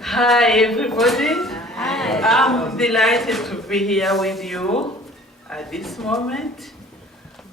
Hi everybody. Hi. I'm delighted to be here with you at this moment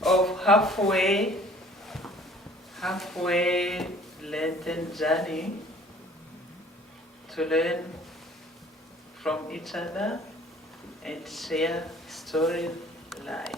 of halfway Lenten journey to learn from each other and share story life.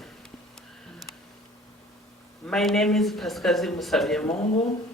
My name is Pascazi Musabyemungu.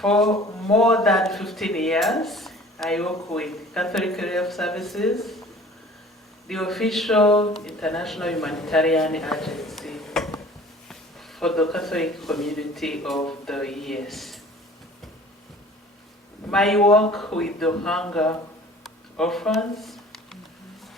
For more than 15 years, I work with Catholic Relief Services, the official international humanitarian agency for the Catholic community of the US. My work with the hunger orphans,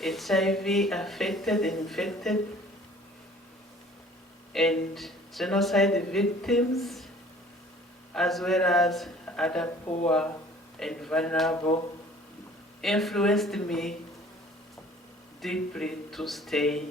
HIV affected and infected, and genocide victims, as well as other poor and vulnerable, influenced me deeply to stay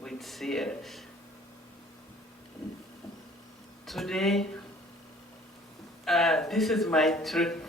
with CRS. Today, this is my trip,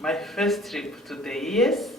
my first trip to the US,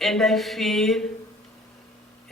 and I feel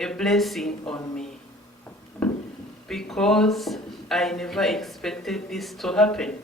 a blessing on me because I never expected this to happen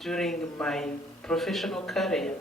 during my professional career.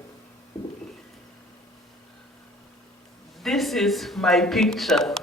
This is my picture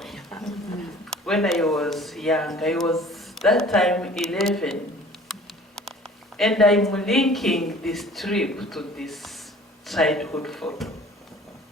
when I was young. I was that time 11, and I'm linking this trip to this childhood photo.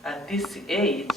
At this age,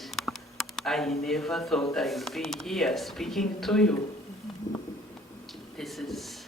I never thought I would be here speaking to you. This is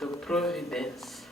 the providence.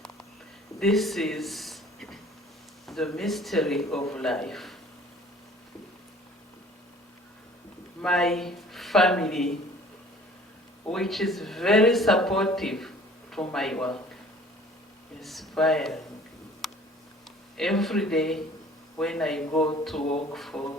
This is the mystery of life. My family, which is very supportive to my work, inspiring. Every day when I go to work for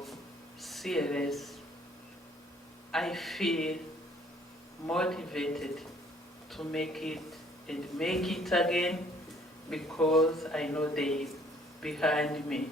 CRS, I feel motivated to make it and make it again because I know they behind me.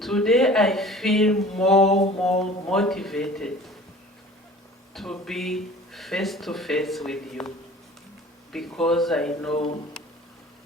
Today I feel more motivated to be face to face with you because I know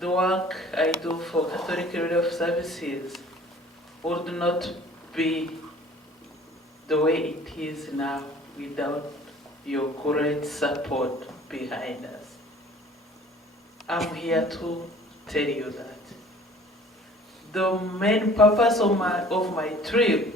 the work I do for Catholic Relief Services would not be the way it is now without your great support behind us. I'm here to tell you that. The main purpose of my trip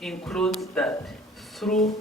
includes that through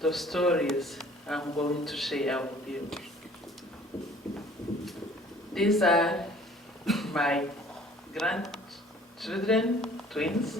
the stories I'm going to share with you. These are my grandchildren, twins.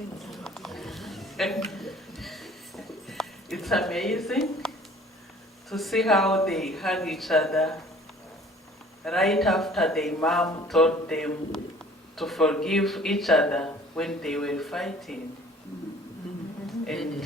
It's amazing to see how they hug each other right after their mom told them to forgive each other when they were fighting. And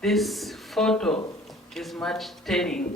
this photo is much telling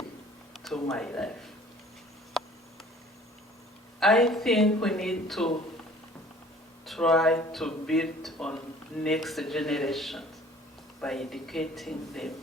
to my life. I think we need to try to build on next generation by educating them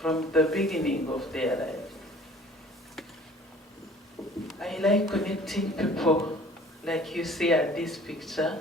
from the beginning of their life. I like connecting people like you see at this picture.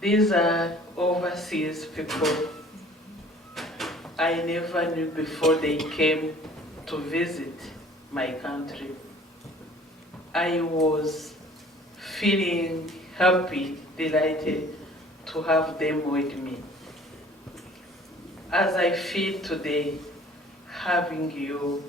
These are overseas people I never knew before they came to visit my country. I was feeling happy, delighted to have them with me. As I feel today, having you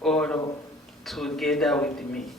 all together with me.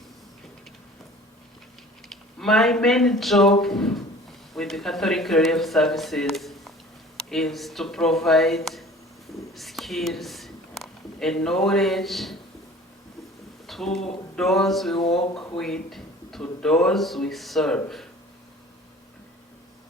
My main job with the Catholic Relief Services is to provide skills and knowledge to those we work with, to those we serve.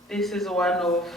This is one of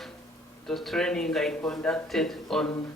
the training I conducted on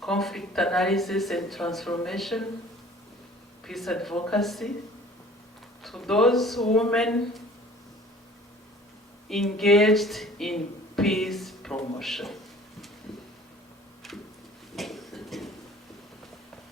conflict analysis and transformation, peace advocacy, to those women engaged in peace promotion.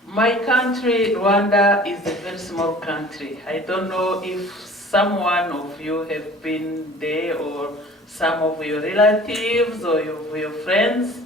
My country, Rwanda, is a very small country. I don't know if someone of you have been there, or some of your relatives or your friends.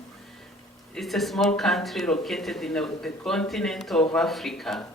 It's a small country located in the continent of Africa.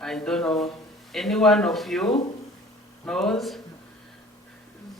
I don't know, any one of you knows?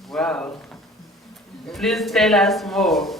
Wow. Please tell us more.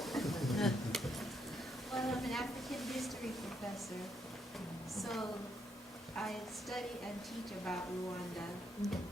Well, I'm an African history professor, so I study and teach about Rwanda,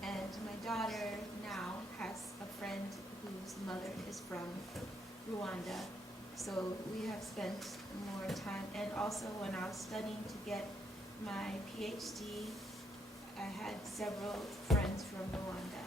and my daughter now has a friend whose mother is from Rwanda, so we have spent more time, and also when I was studying to get my PhD, I had several friends from Rwanda.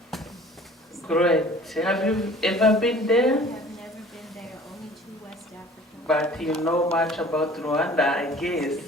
So Great. Have you ever been there? I have never been there, only to West Africa. But you know much about Rwanda, I guess.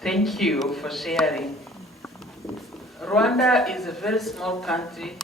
Thank you for sharing. Rwanda is a very small country,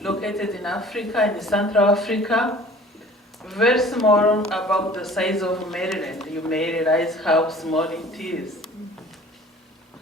located in Africa, in Central Africa. Very small, about the size of Maryland. You may realize how small it is.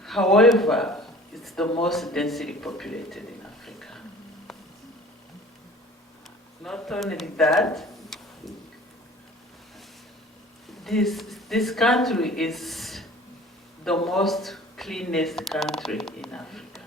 However, it's the most densely populated in Africa. Not only that, this country is the most cleanest country in Africa.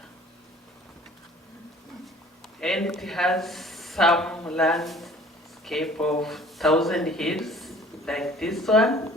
And it has some landscape of 1,000 hills, like this one,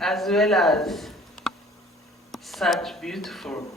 as well as such beautiful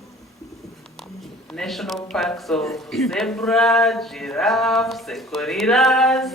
national parks of zebra, giraffes, gorillas.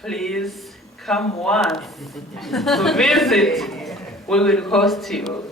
Please come once to visit. We will host you.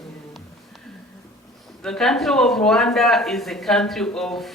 The country of Rwanda is a country of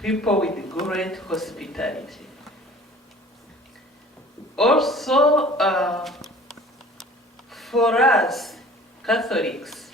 people with great hospitality. Also, for us Catholics,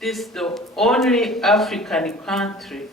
this is the only African country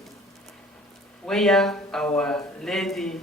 where Our Lady,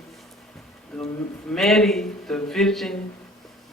Mary, the Virgin,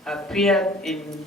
appeared in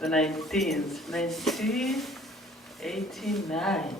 the 1989.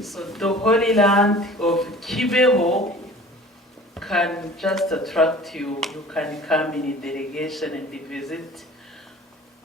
So the Holy Land of Kibeho can just attract you. You can come in a delegation and visit.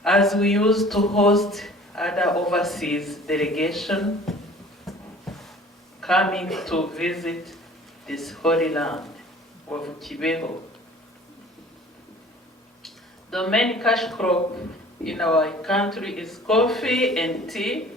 As we used to host other overseas delegation coming to visit this Holy Land of Kibeho. The main cash crop in our country is coffee and tea,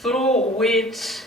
through which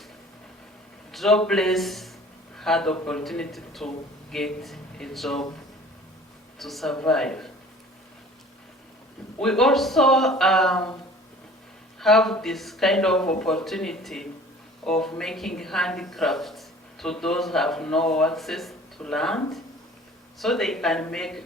jobless had the opportunity to get a job to survive. We also have this kind of opportunity of making handicrafts to those who have no access to land, so they can make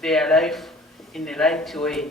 their life in the right way.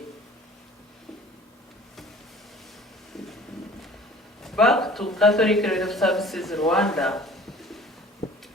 Back to Catholic Relief Services Rwanda,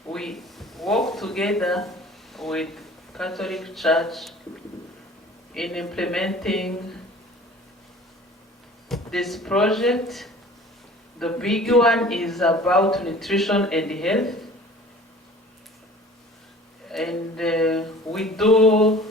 we work together with Catholic Church in implementing this project. The big one is about nutrition and health. And we do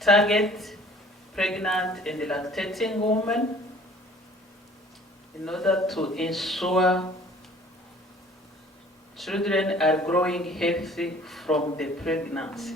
target pregnant and lactating women in order to ensure children are growing healthy from the pregnancy.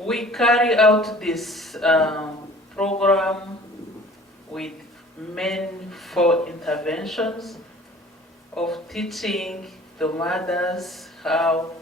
We carry out this program with main 4 interventions of teaching the mothers how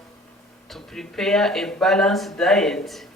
to prepare a balanced diet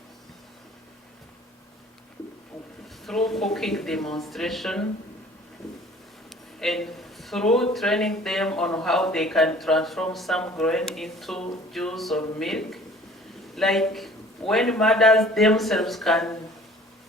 through cooking demonstration, and through training them on how they can transform some grain into juice or milk. Like when mothers themselves can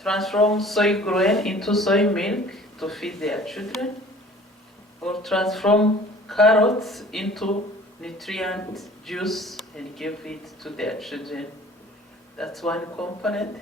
transform soy grain into soy milk to feed their children, or transform carrots into nutrient juice and give it to their children. That's one component.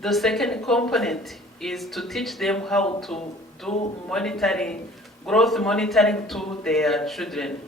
The second component is to teach them how to do monitoring, growth monitoring to their children.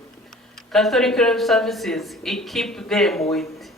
Catholic Relief Services equip them with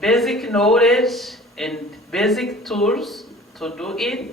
basic knowledge and basic tools to do it,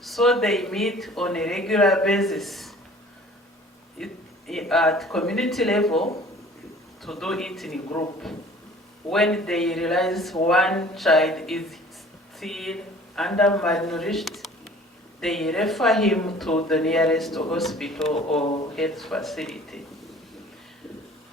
so they meet on a regular basis at community level to do it in a group. When they realize one child is still under malnourished, they refer him to the nearest hospital or health facility.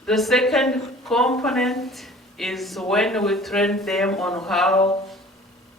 The second component is when we train them on how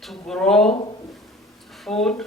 to grow food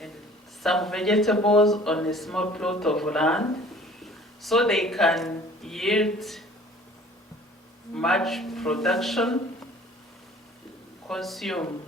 and some vegetables on a small plot of land, so they can yield much production, consume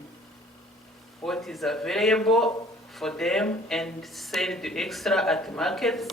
what is available for them, and sell the extra at markets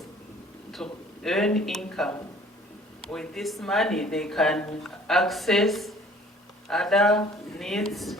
to earn income. With this money, they can access other needs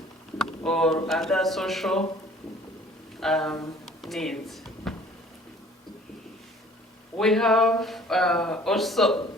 or other social needs. We have also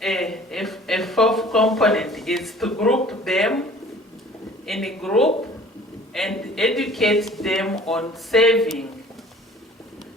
a fourth component is to group them in a group and educate them on saving.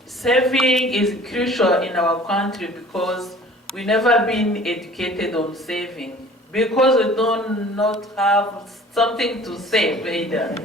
Saving is crucial in our country because we never been educated on saving, because we do not have something to save either.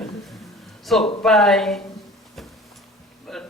So by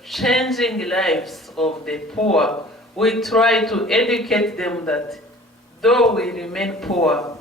changing lives of the poor, we try to educate them that though we remain poor,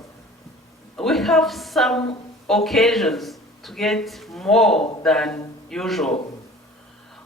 we have some occasions to get more than usual.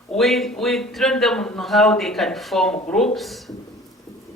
We train them on how they can form groups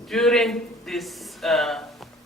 during this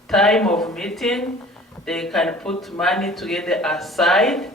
time of meeting. They can put money together aside,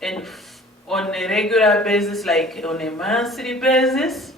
and on a regular basis, like on a monthly basis,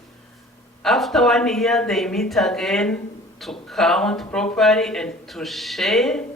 after 1 year, they meet again to count properly and to share,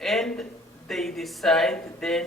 and they decide then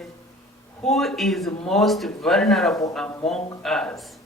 who is most vulnerable among us.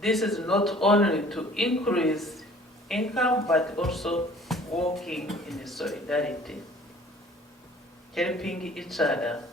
This is not only to increase income, but also working in solidarity, helping each other.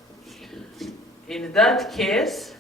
In that case,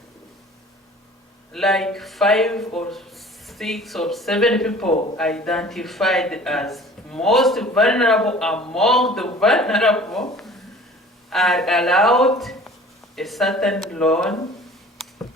like 5 or 6 or 7 people identified as most vulnerable among the vulnerable are allowed a certain loan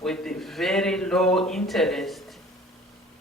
with a very low interest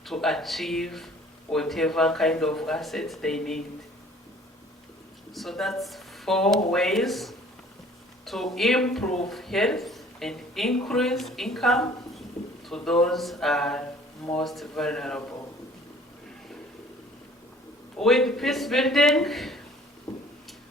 to achieve whatever kind of assets they need. So that's 4 ways to improve health and increase income to those are most vulnerable. With peace building,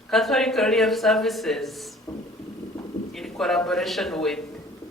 Catholic Relief Services, in collaboration with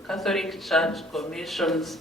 Catholic Church Commissions,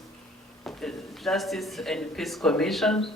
Justice and Peace Commission,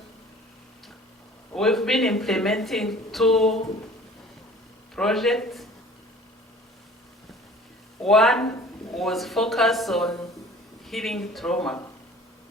we've been implementing 2 projects. One was focused on healing trauma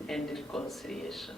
and reconciliation.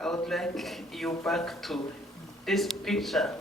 I would like you back to this picture.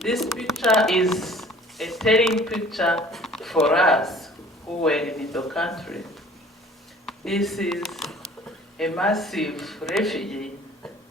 This picture is a telling picture for us who were in the country. This is a massive refugee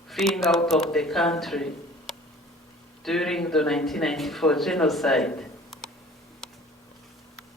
fleeing out of the country during the 1994 genocide.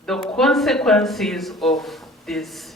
The consequences of this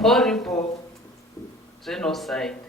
horrible genocide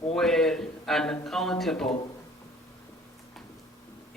were uncountable.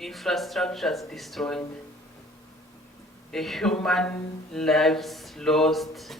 Infrastructures destroyed, human lives lost,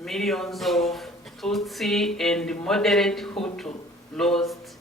millions of Tutsi and moderate Hutu lost.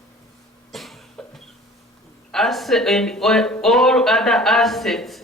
asset and all other assets,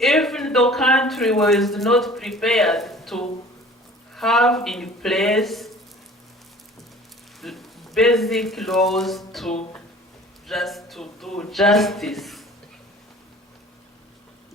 even the country was not prepared to have in place basic laws to do justice.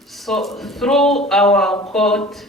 So through our court,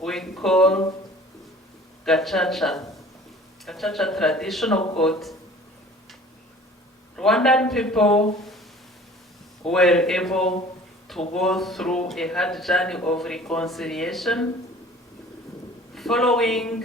we call Gacaca Traditional Court, Rwandan people were able to go through a hard journey of reconciliation following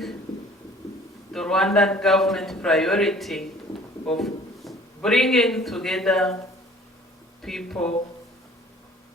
the Rwandan government priority of bringing together people,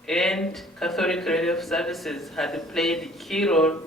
and Catholic Relief Services had played a key role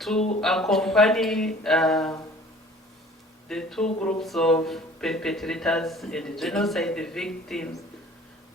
to accompany the two groups of perpetrators and genocide victims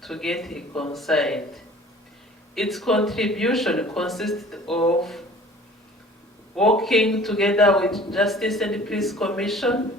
to get reconciled. Its contribution consisted of working together with Justice and Peace Commission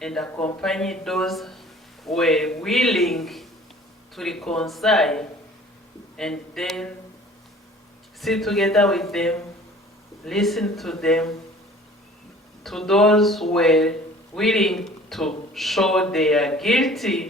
and accompanying those who were willing to reconcile, and then sit together with them, listen to them, to those who were willing to show they are guilty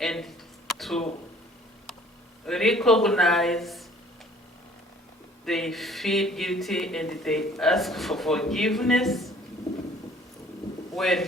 and to recognize they feel guilty and they ask for forgiveness, were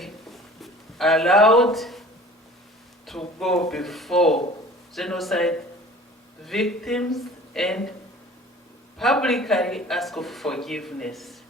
allowed to go before genocide victims and publicly ask for forgiveness.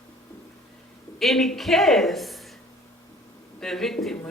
In case the victim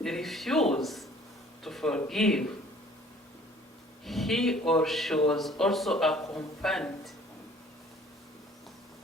refused to forgive, he or she was also accompanied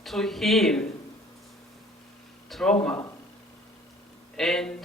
to heal trauma and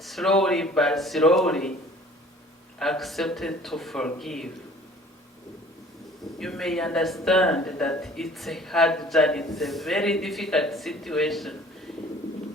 slowly but slowly accepted to forgive. You may understand that it's a hard journey, it's a very difficult situation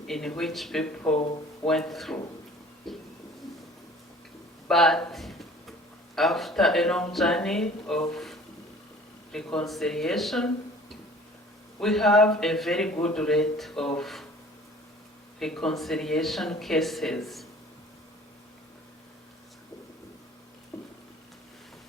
in which people went through. But after a long journey of reconciliation, we have a very good rate of reconciliation cases.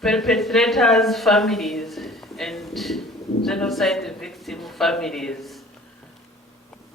Perpetrators' families and genocide victim families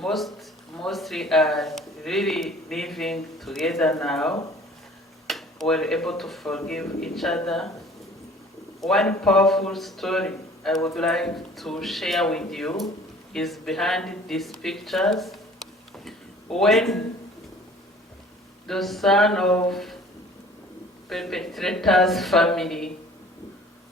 mostly are really living together now. We're able to forgive each other. One powerful story I would like to share with you is behind these pictures. When the son of perpetrator's family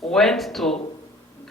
went to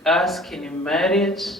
ask in marriage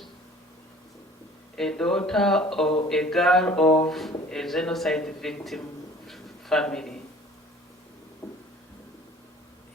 a daughter or a girl of a genocide victim family,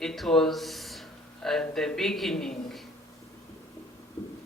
it was at the beginning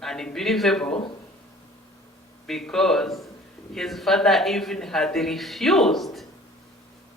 unbelievable because his father even had refused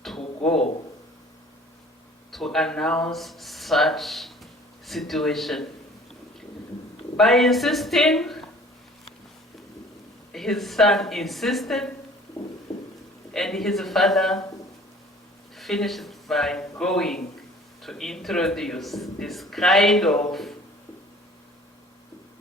to go to announce such situation. By insisting, his son insisted, and his father finished by going to introduce this kind of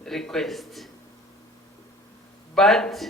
request. But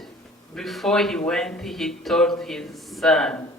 before he went, he told his son,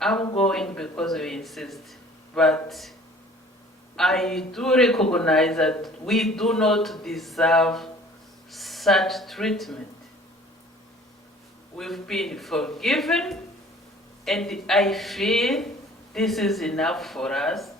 I'm going because we insist, but I do recognize that we do not deserve such treatment. We've been forgiven, and I feel this is enough for us.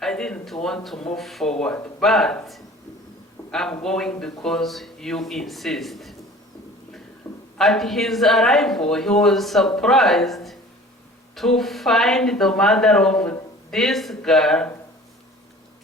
I didn't want to move forward, but I'm going because you insist. At his arrival, he was surprised to find the mother of this girl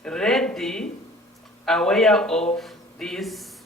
ready, aware of this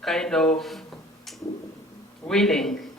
kind of willing.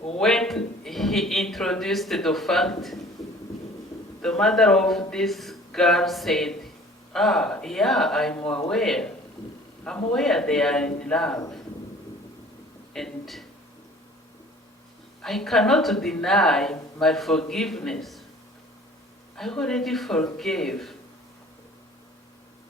when he introduced the fact, the mother of this girl said, "Ah, yeah, I'm aware. I'm aware they are in love. And I cannot deny my forgiveness. I already forgave.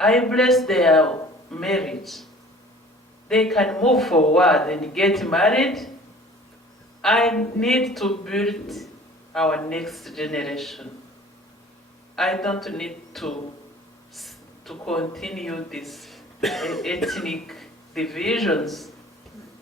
I bless their marriage. They can move forward and get married. I need to build our next generation. I don't need to continue these ethnic divisions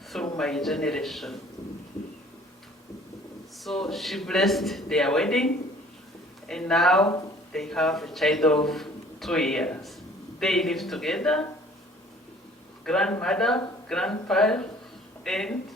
through my generation." So she blessed their wedding, and now they have a child of 2 years. They live together, grandmother, grandpa, and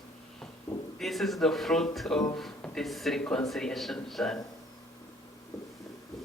this is the fruit of this reconciliation journey.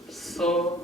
So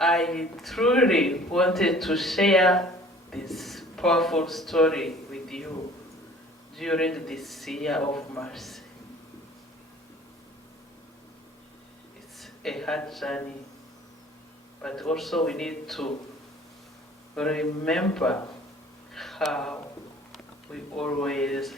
I truly wanted to share this powerful story with you during this year of mercy. It's a hard journey, but also we need to remember how we always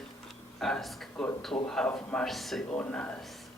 ask God to have mercy on us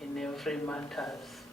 in every matters.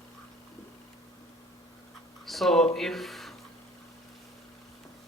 So if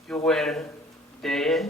you were there,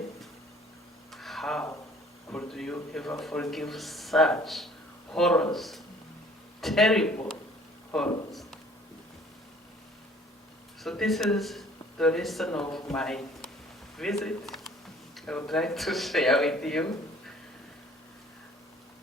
how could you ever forgive such horrors, terrible horrors? So this is the lesson of my visit. I would like to share with you.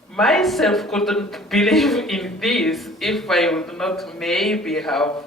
Myself couldn't believe in this if I would not maybe have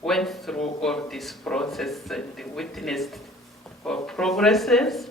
went through all this process and witnessed our progresses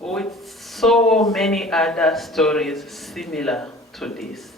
with so many other stories similar to this.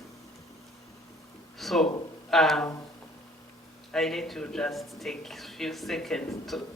So I need to just take a few seconds to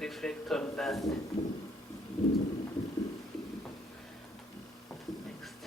reflect on that. Next.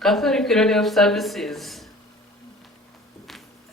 Catholic Radio Services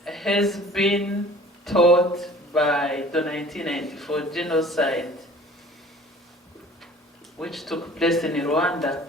has been taught by the 1994 genocide, which took place in Rwanda,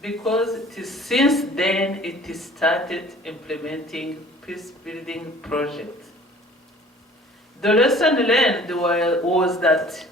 because it is since then it is started implementing peace-building projects. The lesson learned was that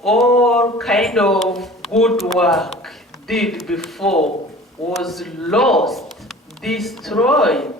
all kind of good work did before was lost, destroyed.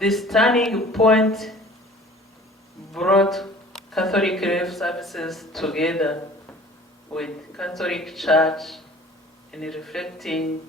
This turning point brought Catholic Relief Services together with Catholic Church in reflecting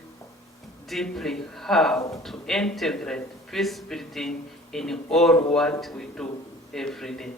deeply how to integrate peace building in all what we do every day.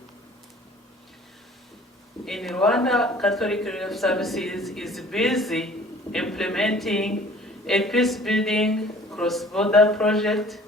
In Rwanda, Catholic Relief Services is busy implementing a peace building cross-border project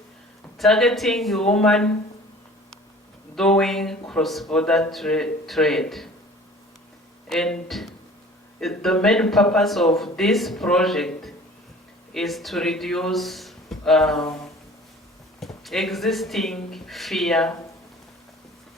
targeting women doing cross-border trade. And the main purpose of this project is to reduce existing fear,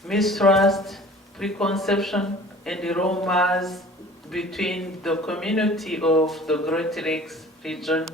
mistrust, preconception, and rumors between the community of the Great Lakes region,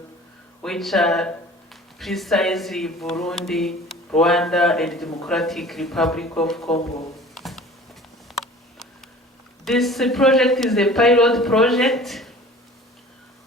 which are precisely Burundi, Rwanda, and Democratic Republic of Congo. This project is a pilot project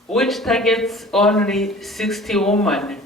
which targets only 60 women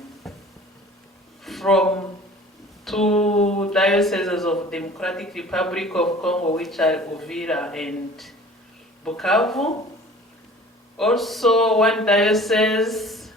from 2 dioceses of Democratic Republic of Congo, which are Uvira and Bukavu. Also 1 diocese,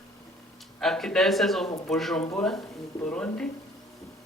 Archdiocese of Bujumbura in Burundi,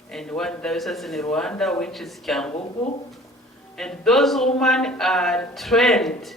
and 1 diocese in Rwanda, which is Kyangugu. And those women are trained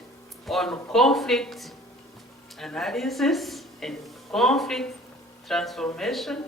on conflict analysis and conflict transformation,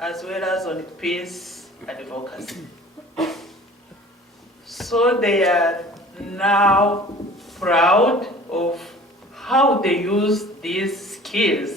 as well as on peace advocacy. So they are now proud of how they use these skills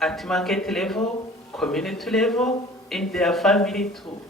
at market level, community level, in their family too.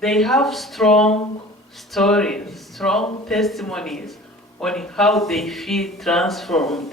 They have strong stories, strong testimonies on how they feel transformed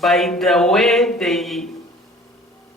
by the way they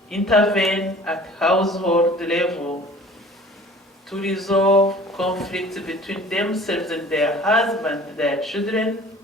intervene at household level to resolve conflicts between themselves and their husband, their children,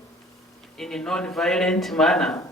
in a non-violent manner.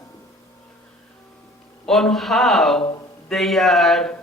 On how they are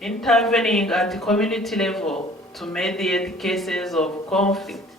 intervening at the community level to mediate cases of conflict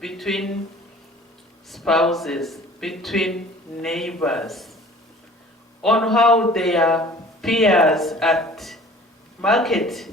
between spouses, between neighbors, on how their peers at market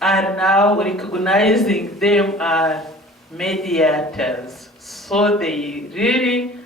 are now recognizing them as mediators. So they really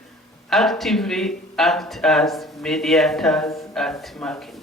actively act as mediators at market.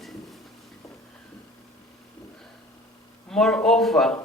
Moreover,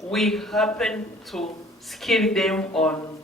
we happen to skill them on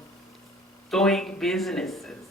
doing businesses.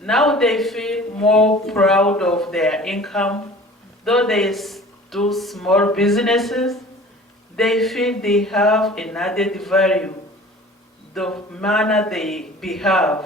Now they feel more proud of their income. Though they do small businesses, they feel they have an added value. The manner they behave,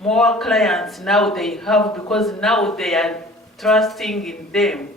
more clients now they have because now they are trusting in them.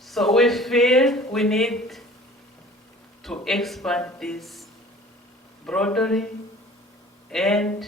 So we feel we need to expand this broadly and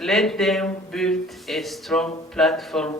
let them build a strong platform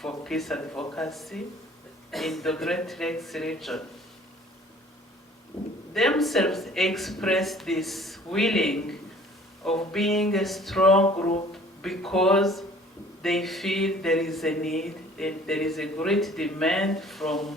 for peace advocacy in the Great Lakes region. Themselves express this willing of being a strong group because they feel there is a need and there is a great demand from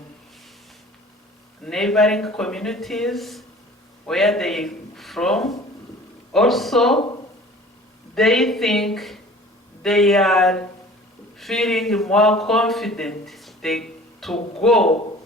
neighboring communities where they from. Also, they think they are feeling more confident to go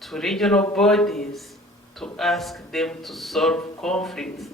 to regional bodies to ask them to solve conflicts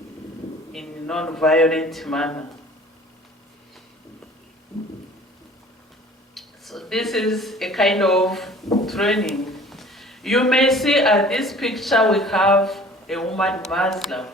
in a non-violent manner. So this is a kind of training. You may see at this picture we have a woman Muslim.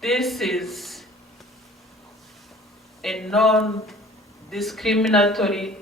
This is a non-discriminatory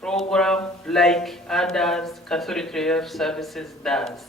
program like others Catholic Relief Services does.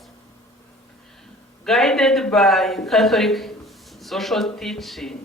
Guided by Catholic social teaching,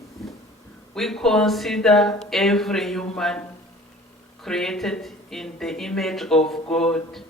we consider every human created in the image of God,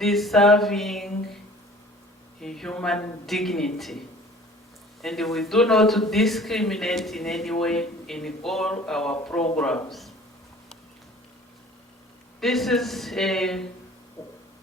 deserving human dignity. And we do not discriminate in any way in all our programs. This is a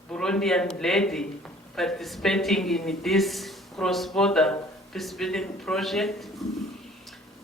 Burundian lady participating in this cross-border peace-building project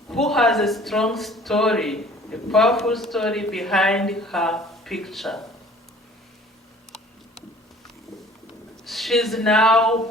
who has a strong story, a powerful story behind her picture. She's now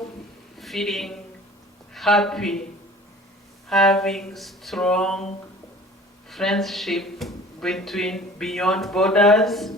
feeling happy, having strong friendship beyond borders,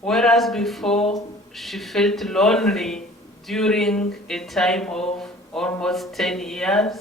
whereas before she felt lonely during a time of almost 10 years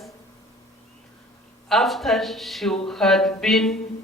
after she had been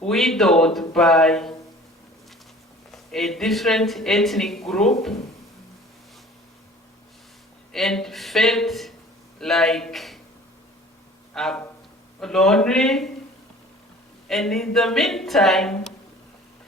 widowed by a different ethnic group and felt like lonely. And in the meantime,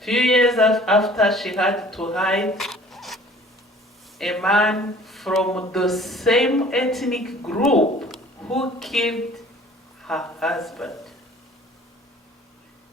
few years after, she had to hide a man from the same ethnic group who killed her husband.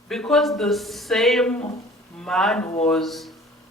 Because the same man was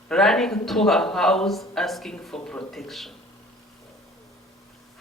running to her house asking for protection.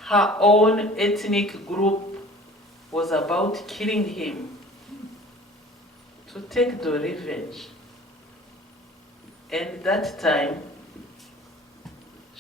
Her own ethnic group was about killing him to take the revenge. And that time,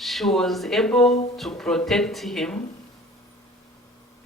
she was able to protect him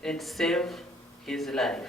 and save his life.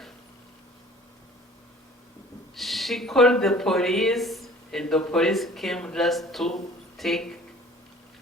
She called the police, and the police came just to take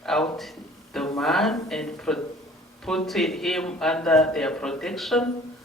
out the man and put him under their protection.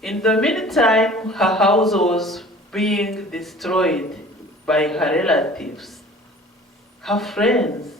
In the meantime, her house was being destroyed by her relatives, her friends,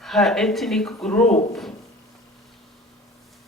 her ethnic group,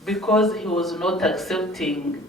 because he was not accepting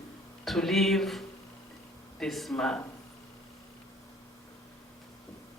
to leave this man.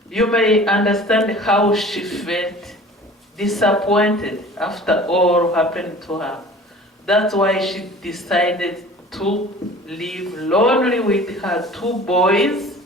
You may understand how she felt disappointed after all happened to her. That's why she decided to live lonely with her two boys.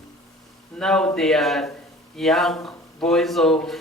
Now they are young boys of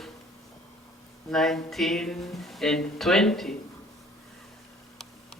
19 and 20.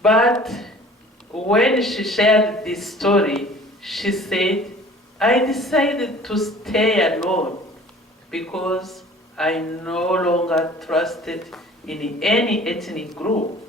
But when she shared this story, she said, I decided to stay alone because I no longer trusted in any ethnic group.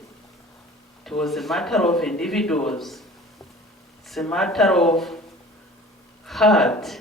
It was a matter of individuals. It's a matter of heart.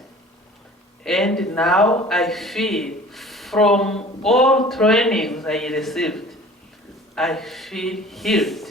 And now I feel, from all trainings I received, I feel healed.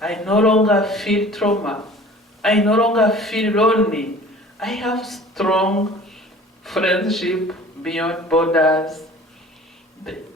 I no longer feel trauma. I no longer feel lonely. I have strong friendship beyond borders.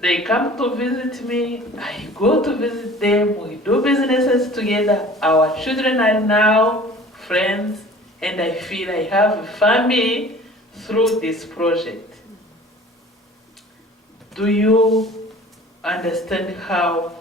They come to visit me, I go to visit them, we do businesses together. Our children are now friends, and I feel I have a family through this project. Do you understand how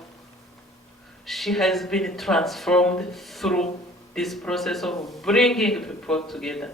she has been transformed through this process of bringing people together,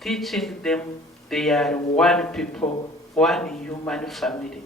teaching them they are one people, one human family?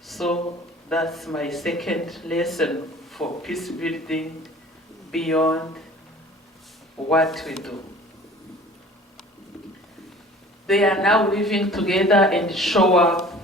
So that's my second lesson for peace building beyond what we do. They are now living together and show up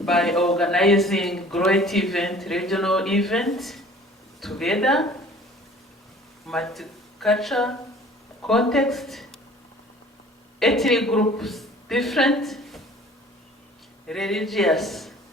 by organizing great event, regional event together, multicultural context, ethnic groups different,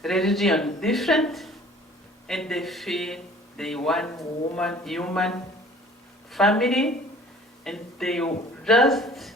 religion different, and they feel they one woman, human family, and they just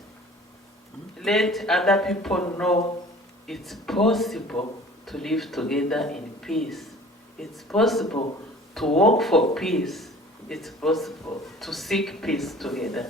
let other people know it's possible to live together in peace. It's possible to work for peace. It's possible to seek peace together.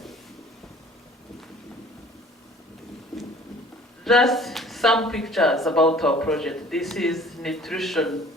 Just some pictures about our project. This is nutrition.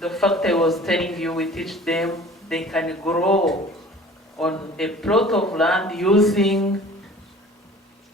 The fact I was telling you, we teach them they can grow on a plot of land using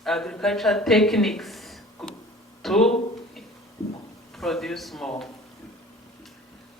agricultural techniques to produce more.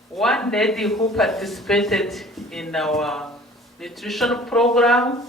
One lady who participated in our nutrition program,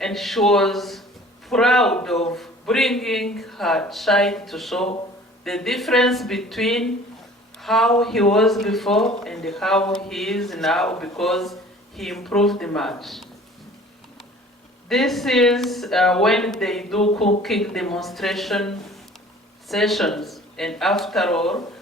and she was proud of bringing her child to show the difference between how he was before and how he is now, because he improved much. This is when they do cooking demonstration sessions, and after all,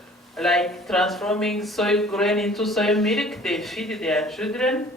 like transforming soy grain into soy milk, they feed their children.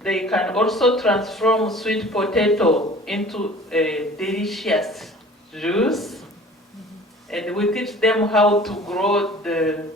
They can also transform sweet potato into a delicious juice. And we teach them how to grow the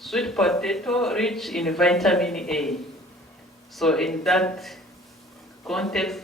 sweet potato rich in vitamin A. So in that context,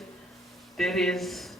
there is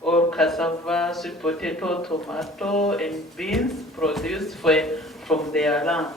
all cassava, sweet potato, tomato, and beans produced from their land.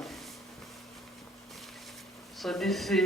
So these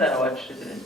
are our children.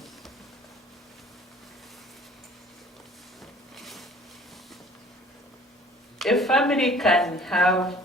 A family can have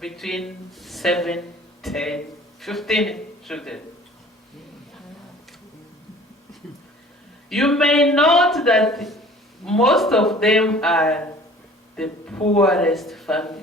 between 7, 10, 15 children. You may note that most of them are the poorest families.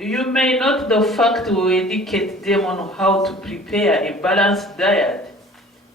You may note the fact we educate them on how to prepare a balanced diet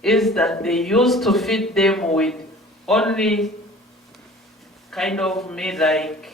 is that they used to feed them with only kind of meat like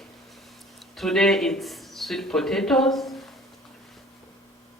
today it's sweet potatoes,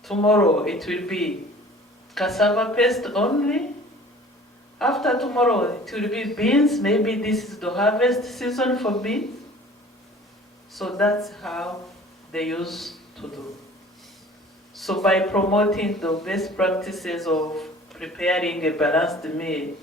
tomorrow it will be cassava paste only, after tomorrow it will be beans, maybe this is the harvest season for beans. So that's how they used to do. So by promoting the best practices of preparing a balanced meal,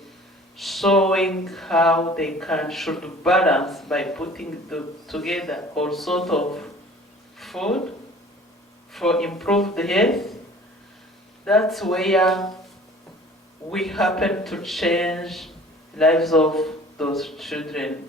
showing how they should balance by putting together all sort of food for improved health, that's where we happen to change lives of those children.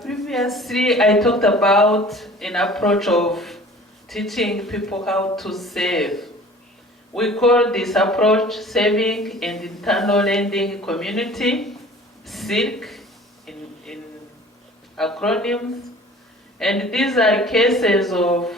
Previously I talked about an approach of teaching people how to save. We call this approach Saving and Internal Lending Community, SILC in acronyms. And these are cases of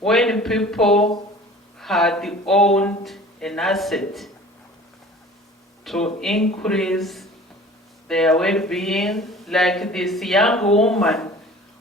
when people had owned an asset to increase their well-being, like this young woman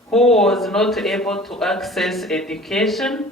who was not able to access education.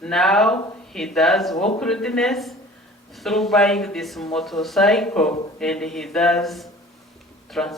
Now he does work readiness through buying this motorcycle, and he does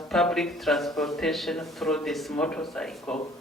public transportation through this motorcycle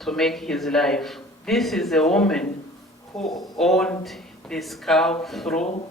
to make his life. This is a woman who owned this car through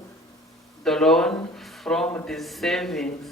the loan from the savings.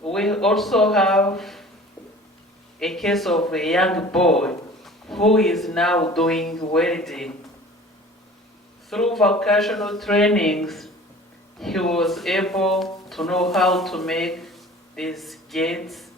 We also have a case of a young boy who is now doing welding. Through vocational trainings, he was able to know how to make these gates,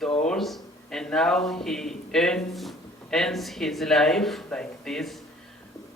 doors, and now he ends his life like this,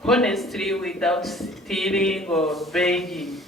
honestly, without stealing or begging.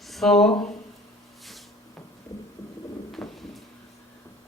So,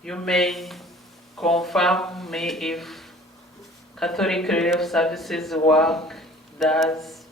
you may confirm me if Catholic Relief Services work does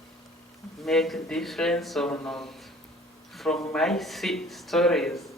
make a difference or not. From my stories,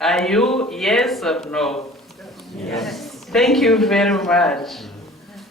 are you yes or no? Yes. Thank you very much.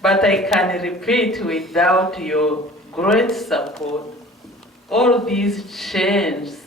But I can repeat, without your great support, all these changes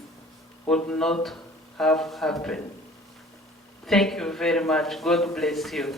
would not have happened. Thank you very much. God bless you.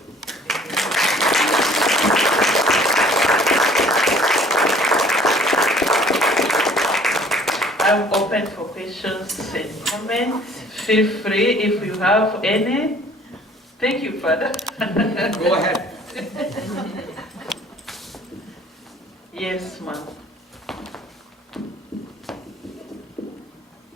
I'm open for questions and comments. Feel free if you have any. Thank you, Father. Go ahead. Yes, ma'am.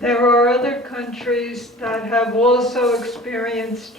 There are other countries that have also experienced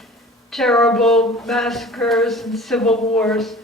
terrible massacres and civil wars,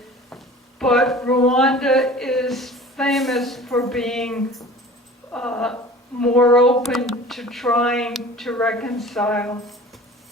but Rwanda is famous for being more open to trying to reconcile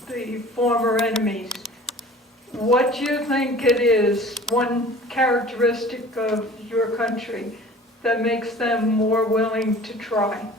the former enemies. What do you think it is, one characteristic of your country, that makes them more willing to try?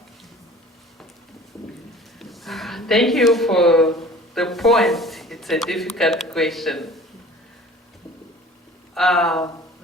Thank you for the point. It's a difficult question.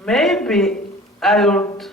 Maybe I would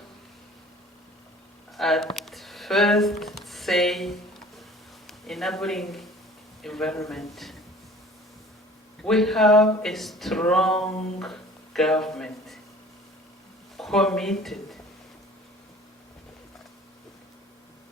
at first say enabling environment. We have a strong government committed.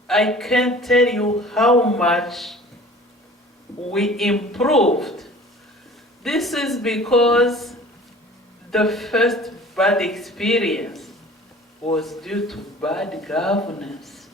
I can't tell you how much we improved. This is because the first bad experience was due to bad governance,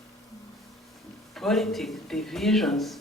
political divisions.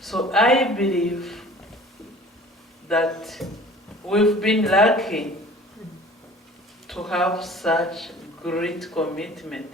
So I believe that we've been lucky to have such great commitment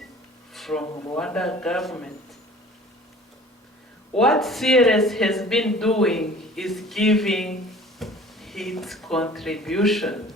from Rwanda government. What CRS has been doing is giving its contribution.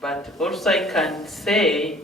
But also I can say,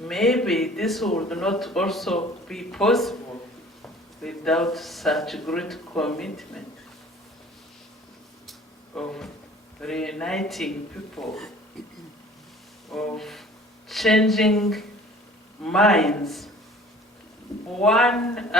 maybe this would not also be possible without such great commitment of reuniting people, of changing minds. One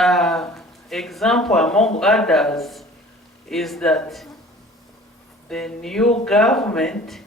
example among others is that the new government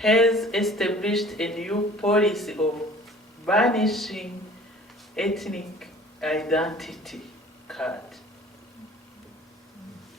has established a new policy of banishing ethnic identity card.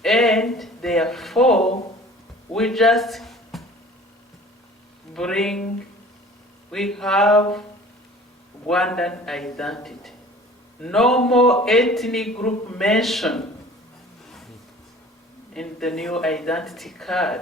And therefore, we have Rwandan identity. No more ethnic group mentioned in the new identity card.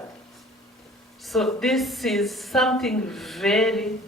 So this is something very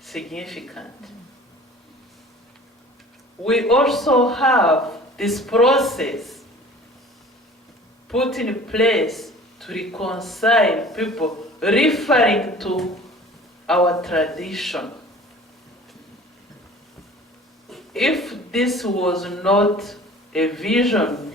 significant. We also have this process put in place to reconcile people, referring to our tradition. If this was not a vision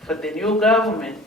for the new government,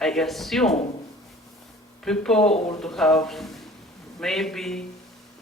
I assume people would have maybe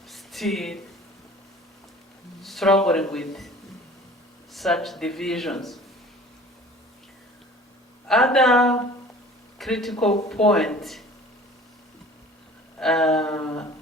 still struggling with such divisions. Other critical point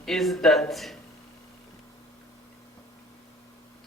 is that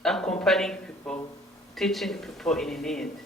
accompanying people, teaching people in need,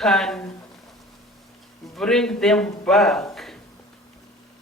can bring them back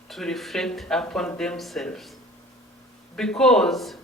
to reflect upon themselves. Because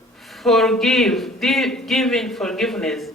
giving forgiveness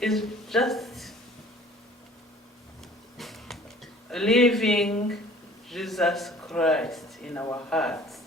is just leaving Jesus Christ in our hearts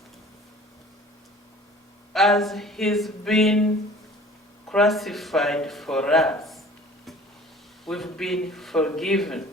as he's been crucified for us. We've been forgiven.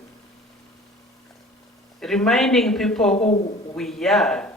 Reminding people who we are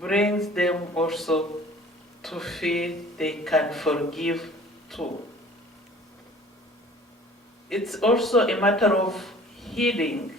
brings them also to feel they can forgive too. It's also a matter of healing.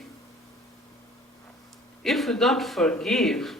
If you don't forgive,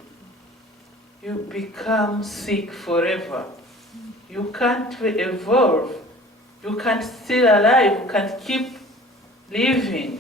you become sick forever. You can't evolve. You can't stay alive. You can't keep living.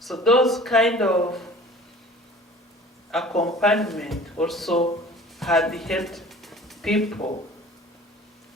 So those kind of accompaniment also had helped people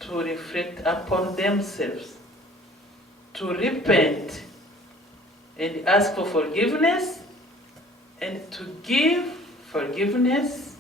to reflect upon themselves, to repent and ask for forgiveness, and to give forgiveness.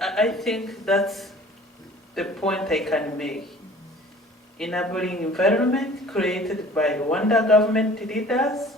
I think that's the point I can make. Enabling environment created by Rwanda government leaders,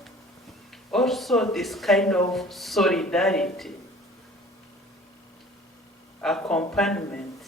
also this kind of solidarity, accompaniment.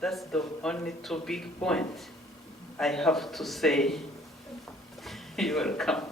That's the only two big points I have to say. You're welcome.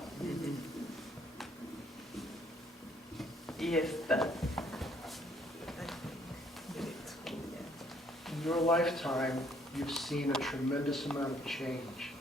Yes, that. In your lifetime, you've seen a tremendous amount of change.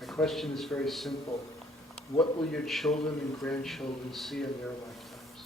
My question is very simple. What will your children and grandchildren see in their lifetimes?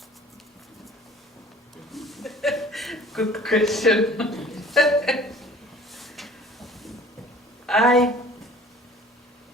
Good question.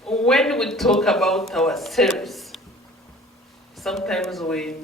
When we talk about ourselves, sometimes we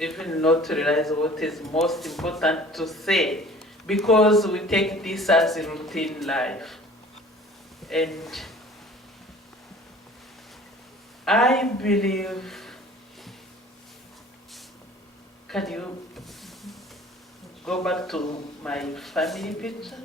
even not realize what is most important to say, because we take this as a routine life. And I believe, can you go back to my family picture?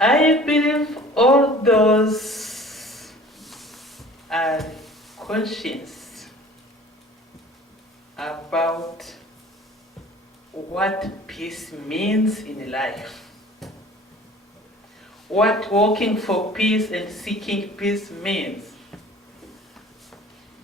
I believe all those are conscious about what peace means in life. What working for peace and seeking peace means.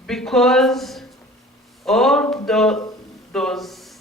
Because all those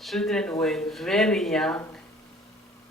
children were very young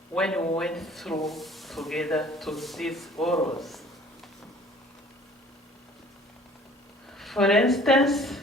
when we went through together to these horrors. For instance,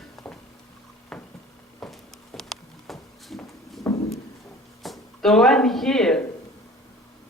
the one here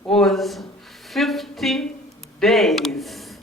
was 50 days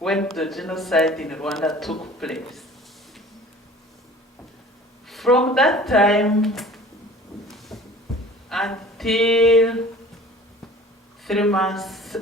when the genocide in Rwanda took place. From that time until 3.5 months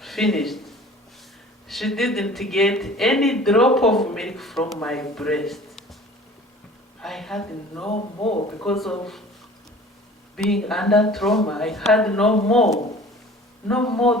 finished, she didn't get any drop of milk from my breast. I had no more because of being under trauma. I had no more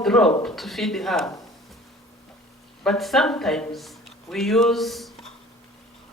drop to feed her. But sometimes we used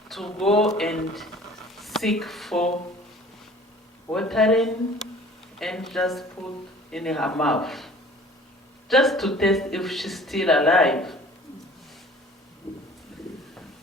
to go and seek for watering and just put in her mouth, just to test if she's still alive.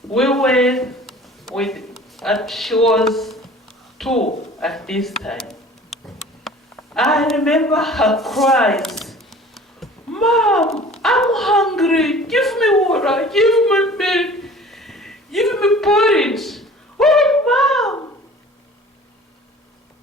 We were she was 2 at this time. I remember her cries, "Mom, I'm hungry, give me water, give me milk, give me porridge. Oh, Mom!"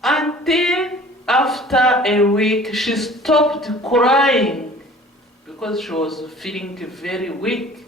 Until after a week, she stopped crying because she was feeling very weak.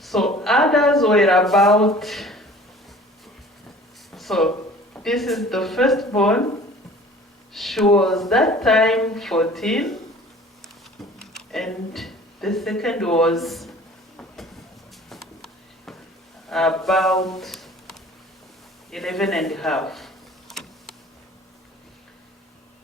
So others were about, so this is the firstborn. She was that time 14, and the second was about 11.5.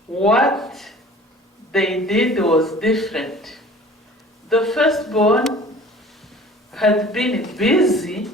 What they did was different. The firstborn had been busy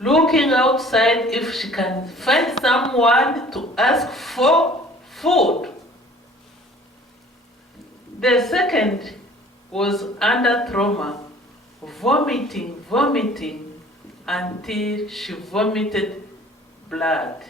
looking outside if she can find someone to ask for food. The second was under trauma, vomiting until she vomited blood.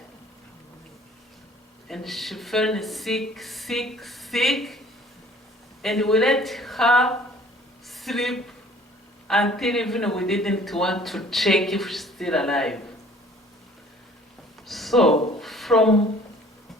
And she felt sick, and we let her sleep until even we didn't want to check if she's still alive. So from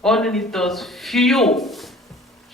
only those few,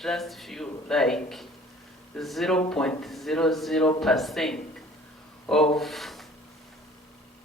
just few, like 0.00% of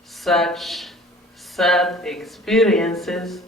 such sad experiences,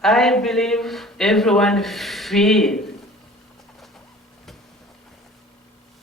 I believe everyone feels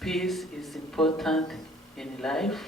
peace is important in life.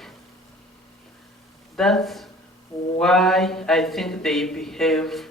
That's why I think they behave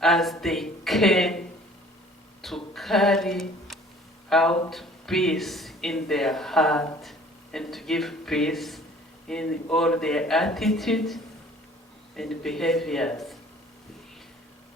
as they can to carry out peace in their heart and to give peace in all their attitudes and behaviors.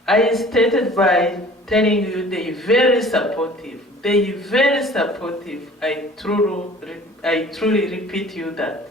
I started by telling you they're very supportive. They're very supportive. I truly repeat you that.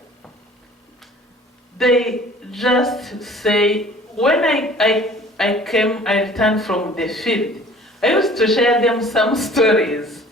They just say, when I returned from the field, I used to share them some stories,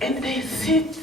and they sit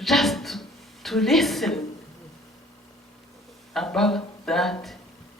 just to listen about that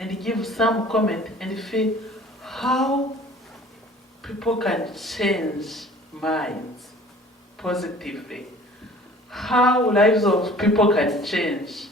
and give some comment and feel how people can change minds positively, how lives of people can change.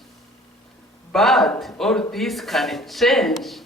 But all this can change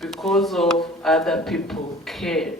because of other people care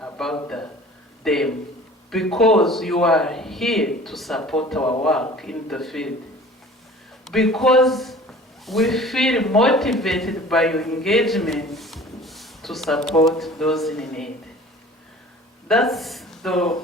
about them, because you are here to support our work in the field, because we feel motivated by your engagement to support those in need. That's the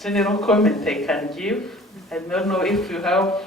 general comment I can give. I don't know if you have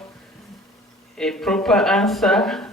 a proper answer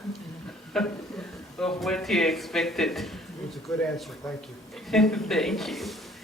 of what you expected. It's a good answer, thank you. Thank you.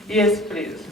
Yes, please.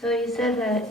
So you said that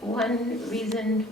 one reason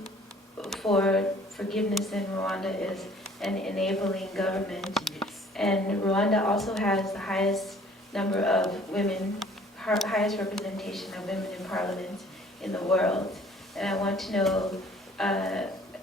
for forgiveness in Rwanda is an enabling government. And Rwanda also has the highest number of women, highest representation of women in parliament in the world. And I want to know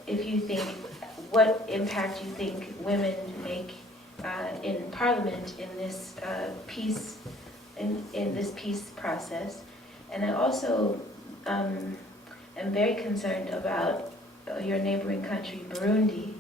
if you think, what impact you think women make in parliament in this peace, in this peace process. And I also am very concerned about your neighboring country, Burundi,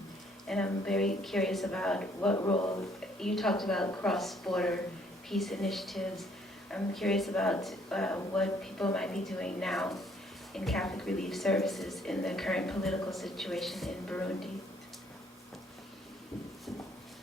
and I'm very curious about what role, you talked about cross-border peace initiatives. I'm curious about what people might be doing now in Catholic Relief Services in the current political situation in Burundi.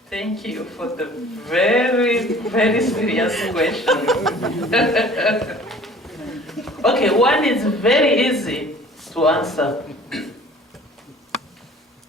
Thank you for the very, very serious question. Okay, one is very easy to answer.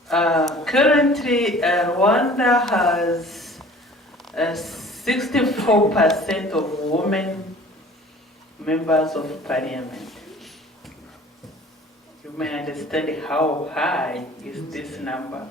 Currently, Rwanda has 64% of women members of parliament. You may understand how high is this number.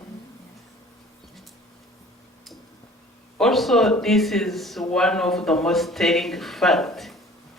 Also, this is one of the most telling facts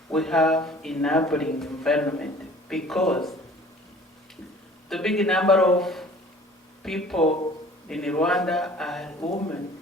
we have in neighboring environment, because the big number of people in Rwanda are women.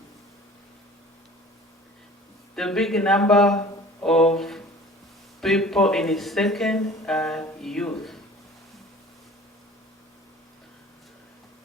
The big number of people in the second are youth.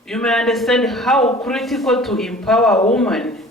You may understand how critical to empower women,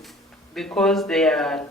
because they are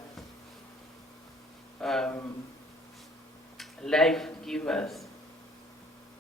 life givers,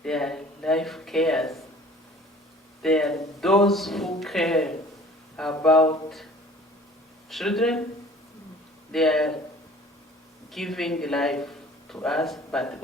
they are life carers, they are those who care about children, they are giving life to us, but